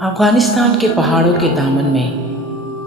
افغانستان کے پہاڑوں کے دامن میں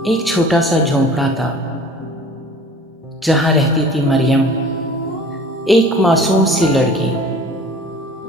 ایک چھوٹا سا جھونپڑا تھا جہاں رہتی تھی مریم، ایک معصوم سی لڑکی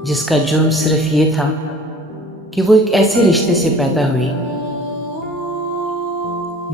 جس کا جرم صرف یہ تھا کہ وہ ایک ایسے رشتے سے پیدا ہوئی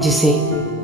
جسے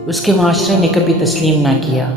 اس کے معاشرے نے کبھی تسلیم نہ کیا۔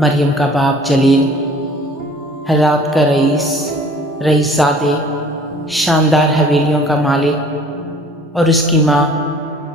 مریم کا باپ جلیل ہرات کا رئیس زادے، شاندار حویلیوں کا مالک، اور اس کی ماں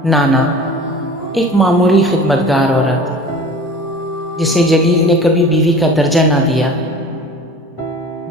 نانا، ایک معمولی خدمتگار عورت جسے جلیل نے کبھی بیوی کا درجہ نہ دیا،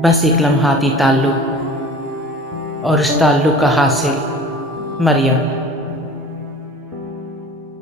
بس ایک لمحاتی تعلق، اور اس تعلق کا حاصل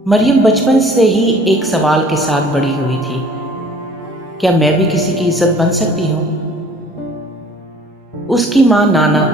مریم بچپن سے ہی ایک سوال کے ساتھ بڑی ہوئی تھی، کیا میں بھی کسی کی عزت بن سکتی ہوں؟ اس کی ماں نانا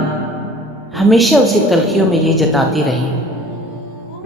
ہمیشہ اسے تلخیوں میں یہ جتاتی رہی،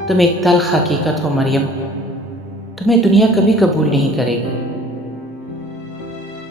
تم ایک تلخ حقیقت ہو مریم، تمہیں دنیا کبھی قبول نہیں کرے گی۔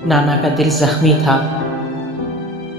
نانا کا دل زخمی تھا،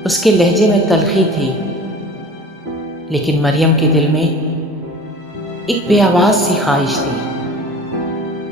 اس کے لہجے میں تلخی تھی، لیکن مریم کے دل میں ایک بے آواز سی خواہش تھی،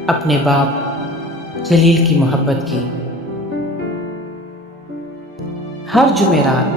اپنے باپ جلیل کی محبت کی۔ ہر جمعرات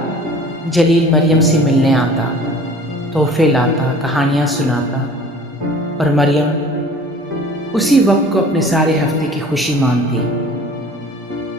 جلیل مریم سے ملنے آتا، تحفے لاتا، کہانیاں سناتا، اور مریم اسی وقت کو اپنے سارے ہفتے کی خوشی مانتی،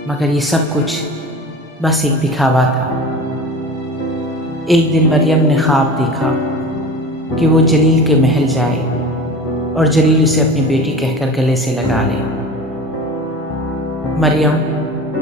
مگر یہ سب کچھ بس ایک دکھاوا تھا۔ ایک دن مریم نے خواب دیکھا کہ وہ جلیل کے محل جائے اور جلیل اسے اپنی بیٹی کہہ کر گلے سے لگا لے۔ مریم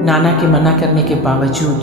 نانا کے منع کرنے کے باوجود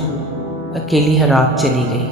اکیلی ہرات چلی گئی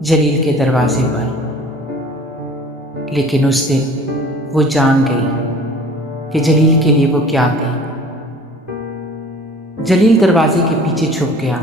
جلیل کے دروازے پر، لیکن اس دن وہ جان گئی کہ جلیل کے لیے وہ کیا تھی۔ جلیل دروازے کے پیچھے چھپ گیا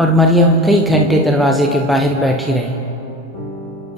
اور مریم کئی گھنٹے دروازے کے باہر بیٹھی رہی،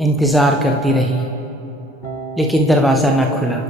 انتظار کرتی رہی، لیکن دروازہ نہ کھلا۔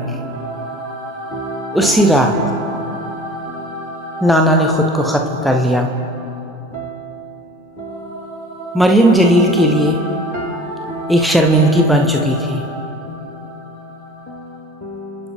اسی رات نانا نے خود کو ختم کر لیا۔ مریم جلیل کے لیے ایک شرمندگی بن چکی تھی۔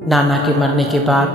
نانا کے مرنے کے بعد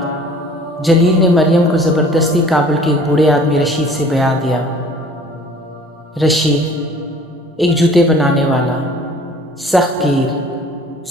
جلیل نے مریم کو زبردستی کابل کے ایک بوڑھے آدمی رشید سے بیاہ دیا۔ رشید ایک جوتے بنانے والا، سخت گیر،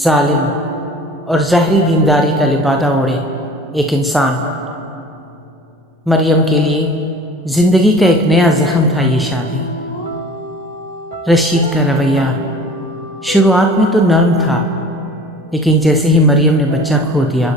ظالم اور ظاہری دینداری کا لبادہ اوڑھے ایک انسان۔ مریم کے لیے زندگی کا ایک نیا زخم تھا یہ شادی۔ رشید کا رویہ شروعات میں تو نرم تھا، لیکن جیسے ہی مریم نے بچہ کھو دیا،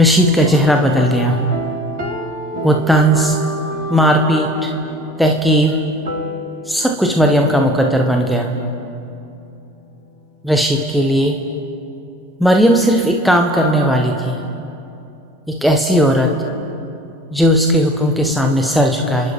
رشید کا چہرہ بدل گیا۔ وہ طنز، مار پیٹ، تحقیر، سب کچھ مریم کا مقدر بن گیا۔ رشید کے لیے مریم صرف ایک کام کرنے والی تھی، ایک ایسی عورت جو اس کے حکم کے سامنے سر جھکائے۔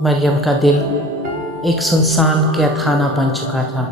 مریم کا دل ایک سنسان قید خانہ بن چکا تھا۔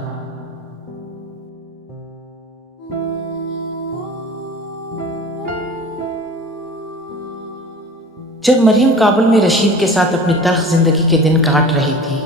جب مریم کابل میں رشید کے ساتھ اپنی تلخ زندگی کے دن کاٹ رہی تھی،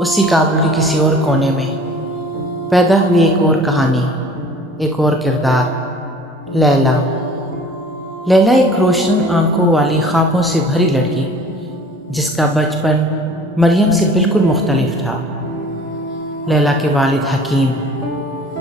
اسی کابل کے کسی اور کونے میں پیدا ہوئی ایک اور کہانی، ایک اور کردار، لیلا۔ لیلا ایک روشن آنکھوں والی، خوابوں سے بھری لڑکی جس کا بچپن مریم سے بالکل مختلف تھا۔ لیلا کے والد حکیم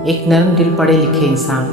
ایک نرم دل، پڑھے لکھے انسان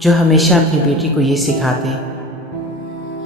جو ہمیشہ اپنی بیٹی کو یہ سکھاتے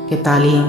کہ تعلیم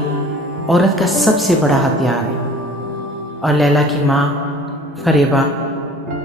عورت کا سب سے بڑا ہتھیار ہے، اور لیلا کی ماں فریبہ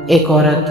ایک عورت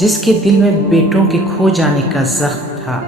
جس کے دل میں بیٹوں کے کھو جانے کا زخم تھا۔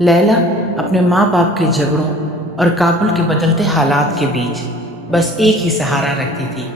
لیلا اپنے ماں باپ کے جھگڑوں اور کابل کے بدلتے حالات کے بیچ بس ایک ہی سہارا رکھتی تھی،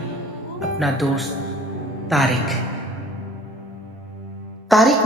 اپنا دوست طارق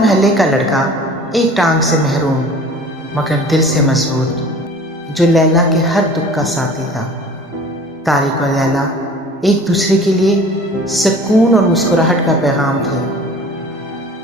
محلے کا لڑکا، ایک ٹانگ سے محروم مگر دل سے مضبوط، جو لیلا کے ہر دکھ کا ساتھی تھا۔ طارق اور لیلا ایک دوسرے کے لیے سکون اور مسکراہٹ کا پیغام تھے۔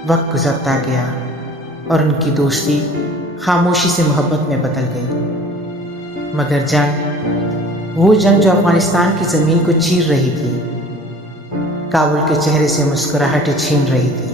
وقت گزرتا گیا اور ان کی دوستی خاموشی سے محبت میں بدل گئی، مگر وہ جنگ جو افغانستان کی زمین کو چیر رہی تھی، کابل کے چہرے سے مسکراہٹیں چھین رہی تھی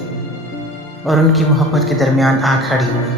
اور ان کی محبت کے درمیان آ کھڑی ہوئی۔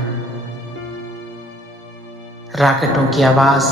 راکٹوں کی آواز،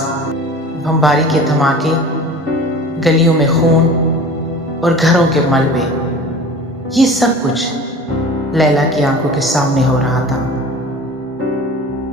بمباری کے دھماکے، گلیوں میں خون اور گھروں کے ملبے، یہ سب کچھ لیلا کی آنکھوں کے سامنے ہو رہا تھا۔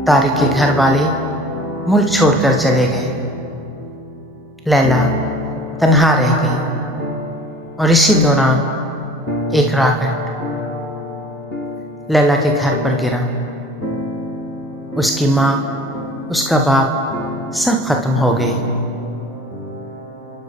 طارق کے گھر والے ملک چھوڑ کر چلے گئے، لیلا تنہا رہ گئی، اور اسی دوران ایک راکٹ لیلا کے گھر پر گرا۔ اس کی ماں، اس کا باپ سب ختم ہو گئے۔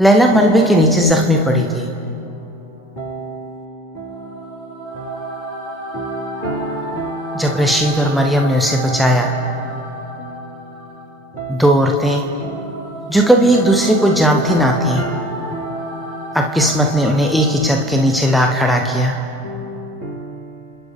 لیلا ملبے کے نیچے زخمی پڑی تھی۔ جب رشید اور مریم نے اسے بچایا، دو عورتیں جو کبھی ایک دوسرے کو جانتی نہ تھیں، اب قسمت نے انہیں ایک ہی چھت کے نیچے لا کھڑا کیا۔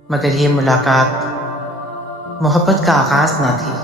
مگر یہ ملاقات محبت کا آغاز نہ تھی،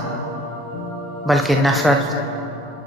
بلکہ نفرت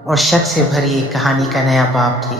اور شک سے بھری ایک کہانی کا نیا باب تھی۔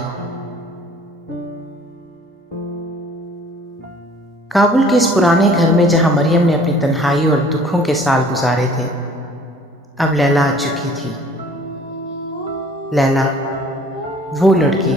کابل کے اس پرانے گھر میں جہاں مریم نے اپنی تنہائی اور دکھوں کے سال گزارے تھے، اب لیلا آ چکی تھی۔ لیلا، وہ لڑکی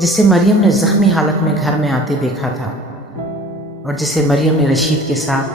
جسے مریم نے زخمی حالت میں گھر میں آتے دیکھا تھا، اور جسے مریم نے رشید کے ساتھ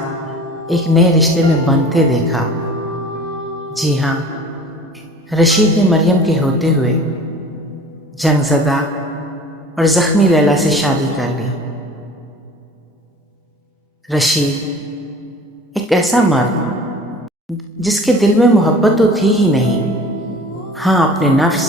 ایک نئے رشتے میں بنتے دیکھا۔ جی ہاں، رشید نے مریم کے ہوتے ہوئے جنگ زدہ اور زخمی لیلا سے شادی کر لی۔ رشید ایک ایسا مرد جس کے دل میں محبت تو تھی ہی نہیں، ہاں اپنے نفس،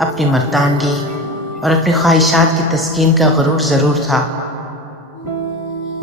اپنی مردانگی اور اپنی خواہشات کی تسکین کا غرور ضرور تھا۔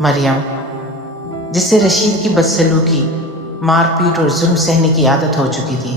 مریم، جس سے رشید کی بدسلوکی، مار پیٹ اور ظلم سہنے کی عادت ہو چکی تھی،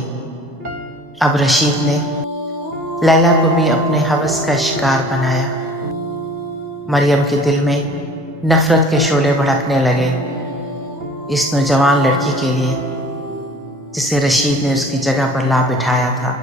اب رشید نے لیلا کو بھی اپنے ہوس کا شکار بنایا۔ مریم کے دل میں نفرت کے شعلے بھڑکنے لگے اس نوجوان لڑکی کے لیے جسے رشید نے اس کی جگہ پر لا بٹھایا تھا۔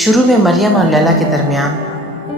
شروع میں مریم اور لیلا کے درمیان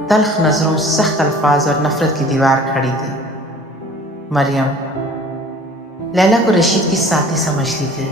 تلخ نظروں، سخت الفاظ اور نفرت کی دیوار کھڑی تھی۔ مریم لیلا کو رشید کی ساتھی سمجھتی تھی،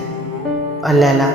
اور لیلا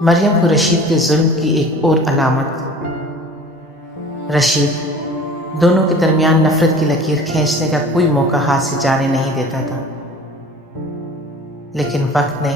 مریم کو رشید کے ظلم کی ایک اور علامت۔ رشید دونوں کے درمیان نفرت کی لکیر کھینچنے کا کوئی موقع ہاتھ سے جانے نہیں دیتا تھا، لیکن وقت نے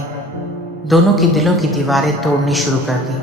دونوں کی دلوں کی دیواریں توڑنی شروع کر دی۔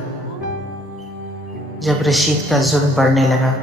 جب رشید کا ظلم بڑھنے لگا،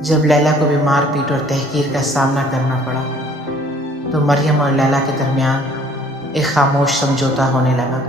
جب لیلا کو بھی مار پیٹ اور تحقیر کا سامنا کرنا پڑا، تو مریم اور لیلا کے درمیان ایک خاموش سمجھوتا ہونے لگا۔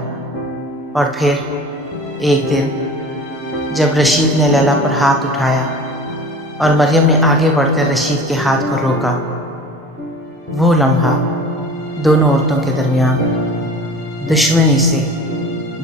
اور پھر ایک دن جب رشید نے لیلا پر ہاتھ اٹھایا اور مریم نے آگے بڑھ کر رشید کے ہاتھ کو روکا، وہ لمحہ دونوں عورتوں کے درمیان دشمنی سے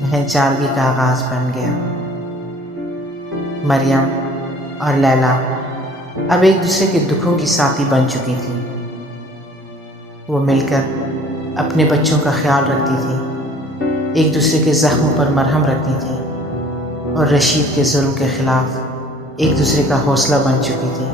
بہن چارگی کا آغاز بن گیا۔ مریم اور لیلا اب ایک دوسرے کے دکھوں کی ساتھی بن چکی تھیں۔ وہ مل کر اپنے بچوں کا خیال رکھتی تھیں، ایک دوسرے کے زخموں پر مرہم رکھتی تھیں، اور رشید کے ظلم کے خلاف ایک دوسرے کا حوصلہ بن چکی تھی۔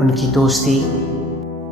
ان کی دوستی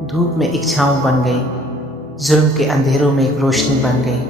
دھوپ میں ایک چھاؤں بن گئی، ظلم کے اندھیروں میں ایک روشنی بن گئی۔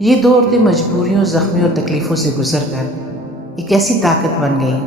یہ دو عورتیں مجبوریوں، زخمیوں اور تکلیفوں سے گزر کر ایک ایسی طاقت بن گئیں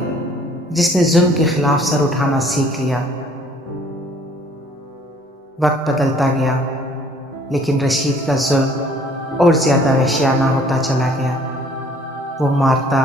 جس نے ظلم کے خلاف سر اٹھانا سیکھ لیا۔ وقت بدلتا گیا، لیکن رشید کا ظلم اور زیادہ وحشیانہ ہوتا چلا گیا۔ وہ مارتا،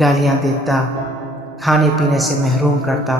گالیاں دیتا، کھانے پینے سے محروم کرتا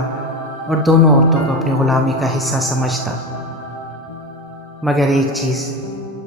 اور دونوں عورتوں کو اپنی غلامی کا حصہ سمجھتا۔ مگر ایک چیز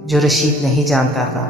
جو رشید نہیں جانتا تھا،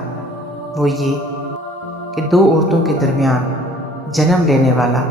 وہ یہ کہ دو عورتوں کے درمیان جنم لینے والا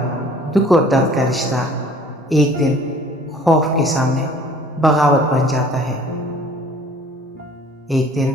دکھ اور درد کا رشتہ ایک دن خوف کے سامنے بغاوت بن جاتا ہے۔ ایک دن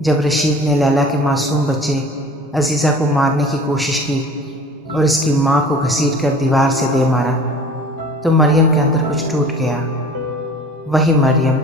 جب رشید نے لیلا کے معصوم بچے عزیزہ کو مارنے کی کوشش کی اور اس کی ماں کو گھسیٹ کر دیوار سے دے مارا، تو مریم کے اندر کچھ ٹوٹ گیا۔ وہی مریم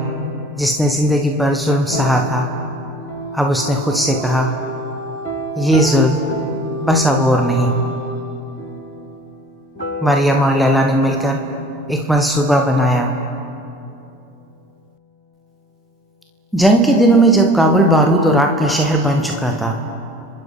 جس نے زندگی بھر ظلم سہا تھا، اب اس نے خود سے کہا، یہ ظلم بس اب اور نہیں۔ مریم اور لیلا نے مل کر ایک منصوبہ بنایا۔ جنگ کے دنوں میں جب کابل بارود اور آگ کا شہر بن چکا تھا،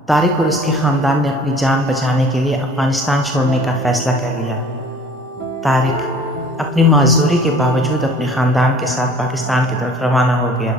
طارق اور اس کے خاندان نے اپنی جان بچانے کے لیے افغانستان چھوڑنے کا فیصلہ کر لیا۔ طارق اپنی معذوری کے باوجود اپنے خاندان کے ساتھ پاکستان کی طرف روانہ ہو گیا۔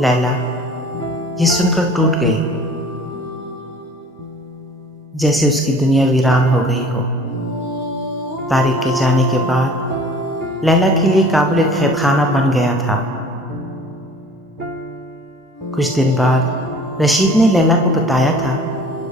لیلا یہ سن کر ٹوٹ گئی، جیسے اس کی دنیا ویران ہو گئی ہو۔ طارق کے جانے کے بعد لیلا کے لیے کابل ایک قید خانہ بن گیا تھا۔ کچھ دن بعد رشید نے لیلا کو بتایا تھا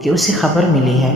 کہ اسے خبر ملی ہے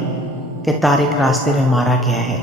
کہ طارق راستے میں مارا گیا ہے۔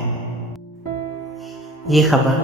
یہ خبر،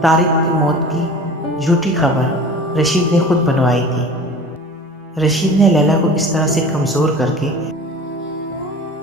طارق کی موت کی جھوٹی خبر، رشید نے خود بنوائی تھی۔ رشید نے لیلا کو اس طرح سے کمزور کر کے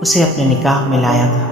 اسے اپنے نکاح میں لایا تھا،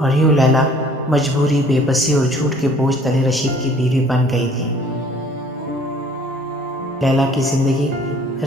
اور یوں لیلا مجبوری، بے بسی اور جھوٹ کے بوجھ تلے رشید کی بیوی بن گئی تھی۔ لیلا کی زندگی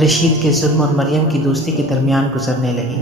رشید کے ظلم اور مریم کی دوستی کے درمیان گزرنے لگی۔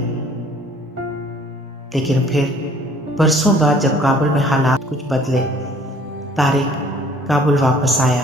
لیکن پھر برسوں بعد جب کابل میں حالات کچھ بدلے، طارق کابل واپس آیا۔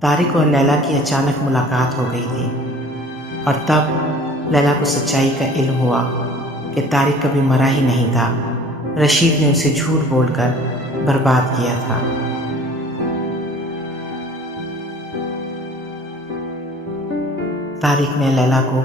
طارق اور لیلا کی اچانک ملاقات ہو گئی تھی، اور تب لیلا کو سچائی کا علم ہوا کہ طارق کبھی مرا ہی نہیں تھا، رشید نے اسے جھوٹ بول کر برباد کیا تھا۔ طارق نے لیلا کو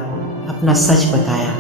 اپنا سچ بتایا،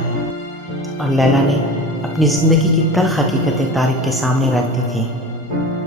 اور لیلا نے اپنی زندگی کی تلخ حقیقتیں طارق کے سامنے رکھ دی تھیں۔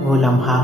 وہ لمحہ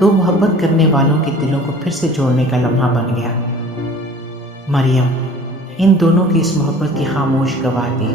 دو محبت کرنے والوں کے دلوں کو پھر سے جوڑنے کا لمحہ بن گیا۔ مریم ان دونوں کی اس محبت کی خاموش گواہ تھی۔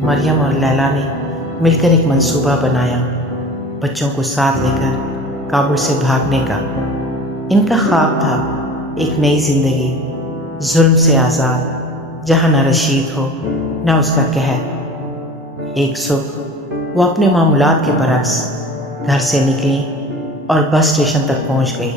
مریم اور لیلا نے مل کر ایک منصوبہ بنایا، بچوں کو ساتھ لے کر کابل سے بھاگنے کا۔ ان کا خواب تھا ایک نئی زندگی، ظلم سے آزاد، جہاں نہ رشید ہو نہ اس کا قہر۔ ایک صبح وہ اپنے معمولات کے برعکس گھر سے نکلیں اور بس اسٹیشن تک پہنچ گئی۔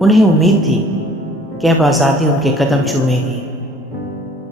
انہیں امید تھی کہ اب آزادی ان کے قدم چومے گی،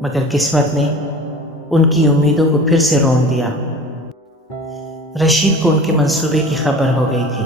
مگر قسمت نے ان کی امیدوں کو پھر سے رون دیا۔ رشید کو ان کے منصوبے کی خبر ہو گئی تھی۔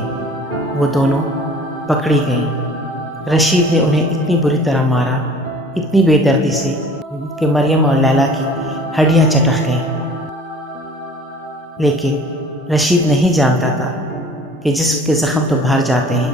وہ دونوں پکڑی گئیں۔ رشید نے انہیں اتنی بری طرح مارا، اتنی بے دردی سے کہ مریم اور لیلا کی ہڈیاں چٹک گئیں۔ لیکن رشید نہیں جانتا تھا کہ جسم کے زخم تو بھر جاتے ہیں،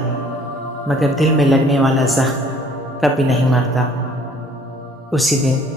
مگر دل میں لگنے والا زخم کبھی نہیں مرتا۔ اسی دن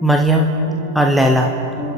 مریم اور لیلا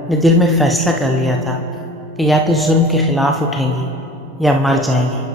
نے دل میں فیصلہ کر لیا تھا کہ یا تو ظلم کے خلاف اٹھیں گی یا مر جائیں گی،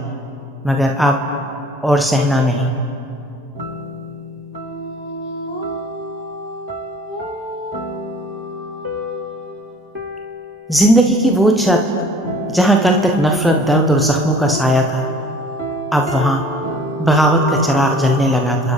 مگر اب اور سہنا نہیں۔ زندگی کی وہ چھت جہاں کل تک نفرت، درد اور زخموں کا سایہ تھا، اب وہاں بغاوت کا چراغ جلنے لگا تھا۔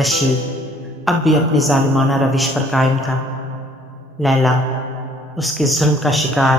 رشید اب بھی اپنی ظالمانہ روش پر قائم تھا۔ لیلا اس کے ظلم کا شکار،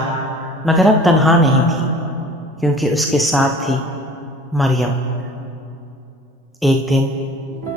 مگر اب تنہا نہیں تھی، کیونکہ اس کے ساتھ تھی مریم۔ ایک دن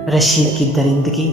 رشید کی درندگی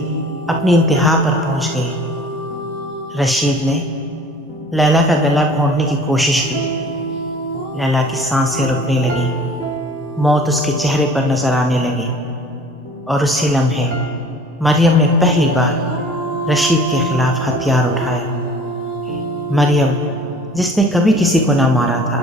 اپنی انتہا پر پہنچ گئی۔ رشید نے لیلا کا گلا گھونٹنے کی کوشش کی۔ لیلا کی سانسیں رکنے لگیں، موت اس کے چہرے پر نظر آنے لگی، اور اسی لمحے مریم نے پہلی بار رشید کے خلاف ہتھیار اٹھایا۔ مریم جس نے کبھی کسی کو نہ مارا تھا،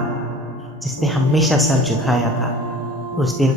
جس نے ہمیشہ سر جھکایا تھا، اس دن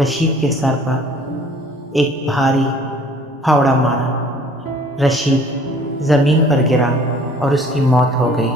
رشید کے سر پر ایک بھاری پھاوڑا مارا۔ رشید زمین پر گرا اور اس کی موت ہو گئی۔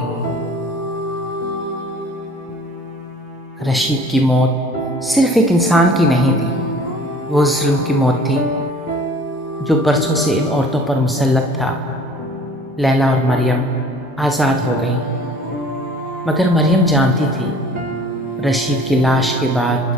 رشید کی موت صرف ایک انسان کی نہیں تھی، وہ ظلم کی موت تھی جو برسوں سے ان عورتوں پر مسلط تھا۔ لیلا اور مریم آزاد ہو گئیں، مگر مریم جانتی تھی رشید کی لاش کے بعد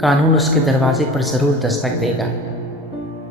قانون اس کے دروازے پر ضرور دستک دے گا۔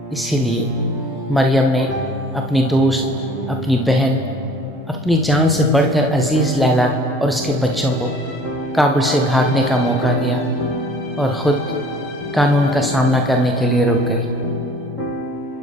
اسی لیے مریم نے اپنی دوست، اپنی بہن، اپنی جان سے بڑھ کر عزیز لیلا اور اس کے بچوں کو کابل سے بھاگنے کا موقع دیا۔ اور خود قانون کا سامنا کرنے کے لیے رک گئی۔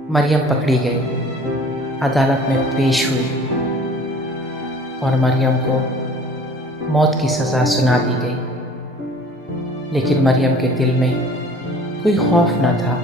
مریم پکڑی گئی، عدالت میں پیش ہوئی اور مریم کو موت کی سزا سنا دی گئی۔ لیکن مریم کے دل میں کوئی خوف نہ تھا۔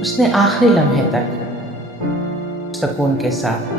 اس نے آخری لمحے تک سکون کے ساتھ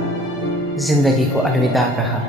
زندگی کو الوداع کہا،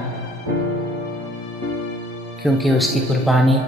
کیونکہ اس کی قربانی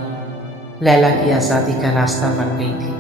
لیلا کی آزادی کا راستہ بن گئی تھی۔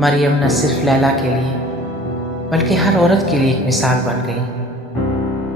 مریم نہ صرف لیلا کے لیے بلکہ ہر عورت کے لیے ایک مثال بن گئی۔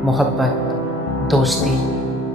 محبت، دوستی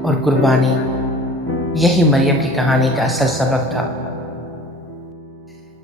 اور قربانی، یہی مریم کی کہانی کا اصل سبق تھا۔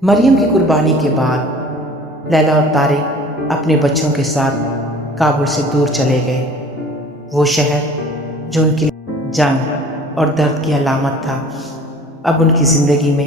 مریم کی قربانی کے بعد لیلا اور طارق اپنے بچوں کے ساتھ کابل سے دور چلے گئے۔ وہ شہر جو ان کے لیے جنگ اور درد کی علامت تھا، اب ان کی زندگی میں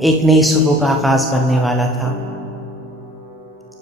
ایک نئی صبح کا آغاز بننے والا تھا۔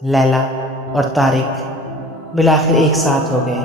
لیلا اور طارق بالآخر ایک ساتھ ہو گئے۔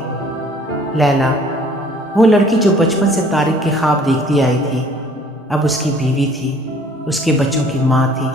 لیلا، وہ لڑکی جو بچپن سے طارق کے خواب دیکھتی آئی تھی، اب اس کی بیوی تھی، اس کے بچوں کی ماں تھی،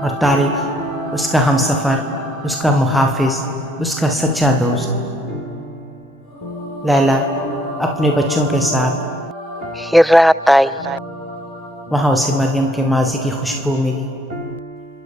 اور طارق اس کا ہمسفر، اس کا محافظ، اس کا سچا دوست۔ لیلا اپنے بچوں کے ساتھ ہرات آئی۔ وہاں اسے مریم کے ماضی کی خوشبو ملی،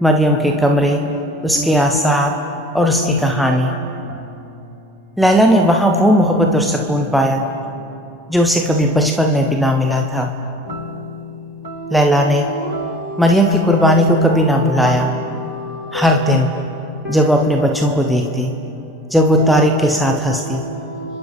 مریم کے کمرے، اس کے آثار اور اس کی کہانی۔ لیلا نے وہاں وہ محبت اور سکون پایا جو اسے کبھی بچپن میں بھی نہ ملا تھا۔ لیلا نے مریم کی قربانی کو کبھی نہ بھلایا۔ ہر دن جب وہ اپنے بچوں کو دیکھتی، جب وہ طارق کے ساتھ ہنستی،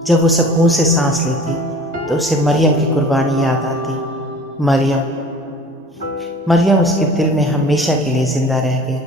جب وہ سکون سے سانس لیتی، تو اسے مریم کی قربانی یاد آتی۔ مریم اس کے دل میں ہمیشہ کے لیے زندہ رہ گئی۔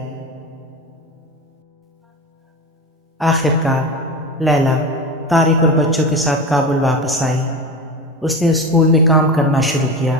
آخرکار لیلا طارق اور بچوں کے ساتھ کابل واپس آئی۔ اس نے اسکول میں کام کرنا شروع کیا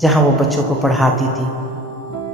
جہاں وہ بچوں کو پڑھاتی تھی،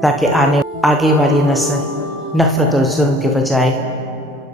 تاکہ آگے والی نسل نفرت اور ظلم کے بجائے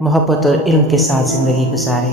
محبت اور علم کے ساتھ زندگی گزارے۔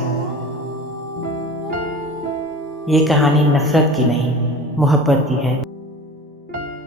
یہ کہانی نفرت کی نہیں، محبت کی ہے۔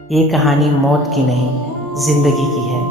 یہ کہانی موت کی نہیں، زندگی کی ہے۔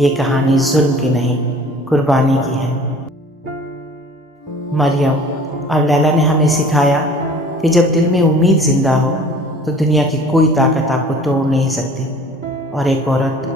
یہ کہانی ظلم کی نہیں، قربانی کی ہے۔ مریم اور لیلا نے ہمیں سکھایا کہ جب دل میں امید زندہ ہو تو دنیا کی کوئی طاقت آپ کو توڑ نہیں سکتی، اور ایک عورت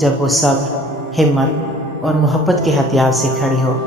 جب وہ صبر، ہمت اور محبت کے ہتھیار سے کھڑی ہو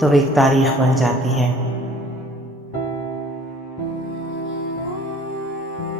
تو وہ ایک تاریخ بن جاتی ہے۔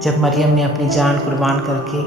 جب مریم نے اپنی جان قربان کر کے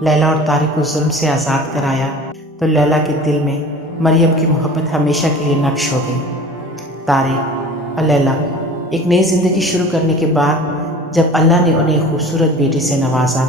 لیلا اور طارق کو ظلم سے آزاد کرایا تو لیلا کے دل میں مریم کی محبت ہمیشہ کے لیے نقش ہو گئی۔ طارق اور لیلا ایک نئی زندگی شروع کرنے کے بعد جب اللہ نے انہیں خوبصورت بیٹی سے نوازا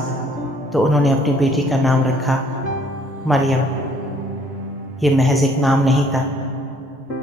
تو انہوں نے اپنی بیٹی کا نام رکھا مریم۔ یہ محض ایک نام نہیں تھا،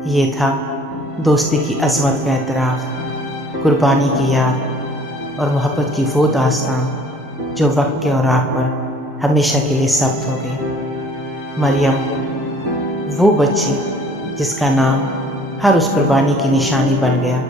یہ تھا دوستی کی عظمت کا اعتراف، قربانی کی یاد اور محبت کی وہ داستان جو وقت کے اوراق پر ہمیشہ کے لیے ثبت ہو گئی۔ مریم، وہ بچی جس کا نام ہر اس قربانی کی نشانی بن گیا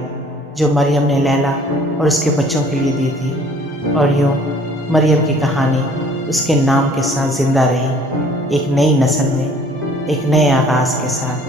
جو مریم نے لیلا اور اس کے بچوں کے لیے دی تھی، اور یوں مریم کی کہانی اس کے نام کے ساتھ زندہ رہی، ایک نئی نسل میں، ایک نئے آغاز کے ساتھ۔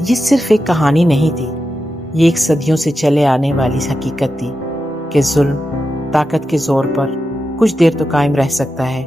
یہ صرف ایک کہانی نہیں تھی، یہ ایک صدیوں سے چلے آنے والی حقیقت تھی کہ ظلم طاقت کے زور پر کچھ دیر تو قائم رہ سکتا ہے،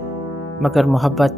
مگر محبت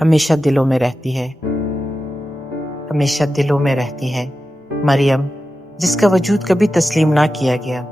ہمیشہ دلوں میں رہتی ہے، ہمیشہ دلوں میں رہتی ہے۔ مریم، جس کا وجود کبھی تسلیم نہ کیا گیا،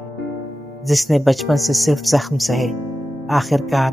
جس نے بچپن سے صرف زخم سہے، آخرکار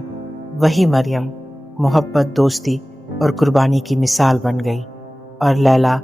وہی مریم محبت، دوستی اور قربانی کی مثال بن گئی۔ اور لیلا،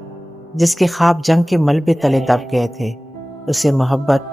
جس کے خواب جنگ کے ملبے تلے دب گئے تھے، اسے محبت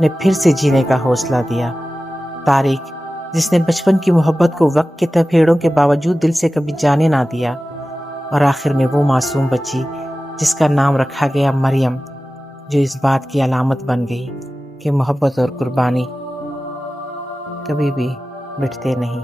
نے پھر سے جینے کا حوصلہ دیا۔ طارق، جس نے بچپن کی محبت کو وقت کے تپھیڑوں کے باوجود دل سے کبھی جانے نہ دیا، اور آخر میں وہ معصوم بچی جس کا نام رکھا گیا مریم، جو اس بات کی علامت بن گئی کہ محبت اور قربانی کبھی بھی مٹتے نہیں۔